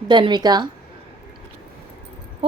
ధన్విక.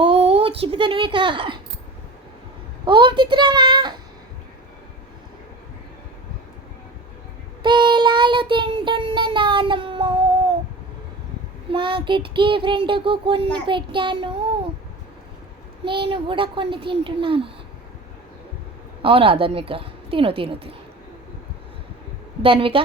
ఓ చిప్పి ధన్విక. ఓ తిత్తురామా. పేలాలు తింటున్న నానమ్మ మా కిటికీ ఫ్రెండ్కు కొన్ని పెట్టాను, నేను కూడా కొన్ని తింటున్నాను. అవునా ధన్విక? తిను తిను తిను. ధన్విక.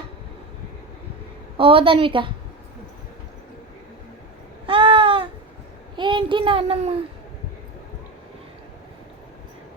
ఓ ధన్విక. ఏంటి నాన్నమ్మ?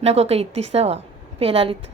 నాకు ఒక ఇత్తు ఇస్తావా? పేలాలు ఇత్తు.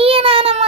ఇయ్య నానమ్మ,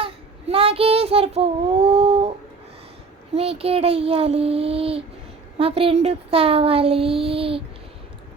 నాకే సరిపోవు, మీకేడయ్యాలి? మా ఫ్రెండ్కి కావాలి,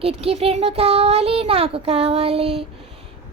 కిటికీ ఫ్రెండ్ కావాలి, నాకు కావాలి,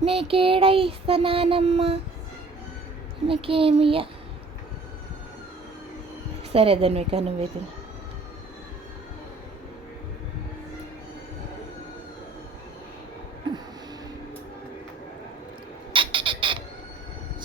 మీకేడ ఇస్తా నానమ్మ, నీకేమియ్య. సరే ధన్విక, నువ్వే తిను.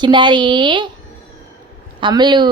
చిన్నారి అమ్ములు,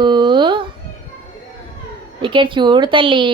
ఇక్కడ చూడు తల్లి,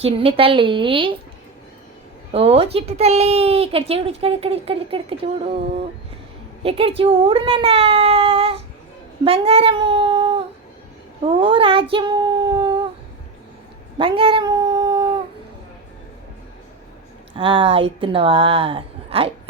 చిన్ని తల్లి. ఓ చిట్టి తల్లి, ఇక్కడ చూడు, ఇక్కడ ఇక్కడ ఇక్కడ ఇక్కడ ఇక్కడ చూడు, ఇక్కడ చూడు నాన్న, బంగారము. ఓ రాజ్యము, బంగారము. ఇస్తున్నావా?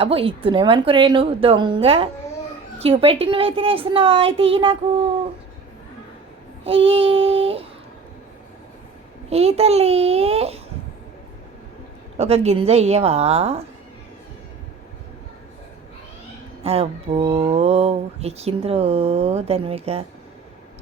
అబ్బో, ఇస్తున్నామనుకోరే నువ్వు దొంగ. చూపెట్టి నువ్వే తినేస్తున్నావా? అయితే ఇయ్యి నాకు, అయ్యి ఈ తల్లి, ఒక గింజ ఇయ్యవా? అబ్బో, ఎక్కింద్రో ధన్విక.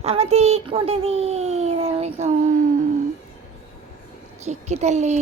అమ్మ తీక్కుంటుంది ధన్విక, చిక్కి తల్లి.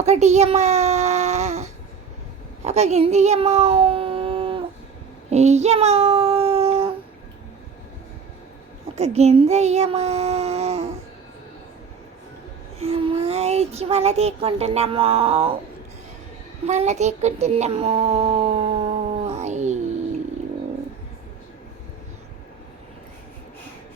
ఒకటి ఇయ్యమ్మా, ఒక గింజ ఇయ్యమ్మా, ఇయ్యమ్మా, ఒక గింజ ఇయ్యమ్మా. అమ్మా ఇచ్చి మళ్ళీ తీక్కుంటున్నామో, మళ్ళీ తీక్కుంటున్నామో.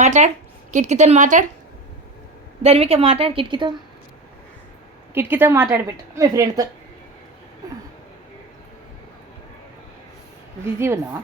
మాట్లాడు, కిటికీతో మాట్లాడు ధన్విక, మాట్లాడు కిటికీతో, కిటికీతో మాట్లాడిపెట్టు మీ ఫ్రెండ్తో. బిజీ ఉన్నావా?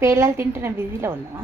పేలాలు తింటున్నా, బిజీలో ఉన్నావా?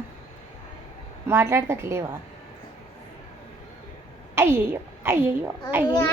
మాట్లాడతట్లేవా? అయ్యయ్యో అయ్యయ్యో అయ్యయ్యో.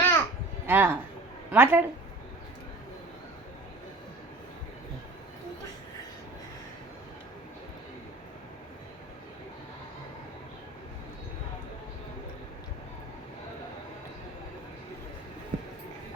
మాట్లాడు.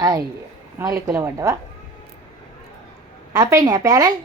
అయ్యో, మళ్ళీ కులబడ్డావా? ఆపైనా పేలాలు?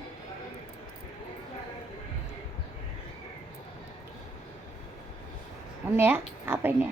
ఉన్నాయా? ఆపైనా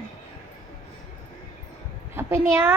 ఆపైనాయా?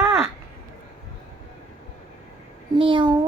నీవు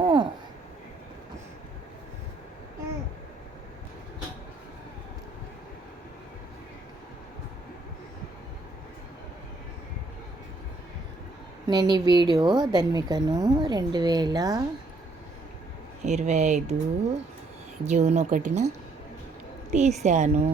నేను ఈ వీడియో ధన్వికను 2025 జూన్ 1న తీశాను.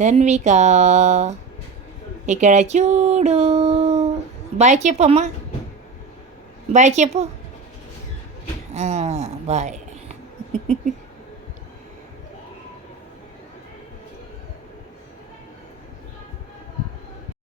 ధన్విక, ఇక్కడ చూడు. బాయ్ చెప్పమ్మా, బాయ్ చెప్పు. బాయ్.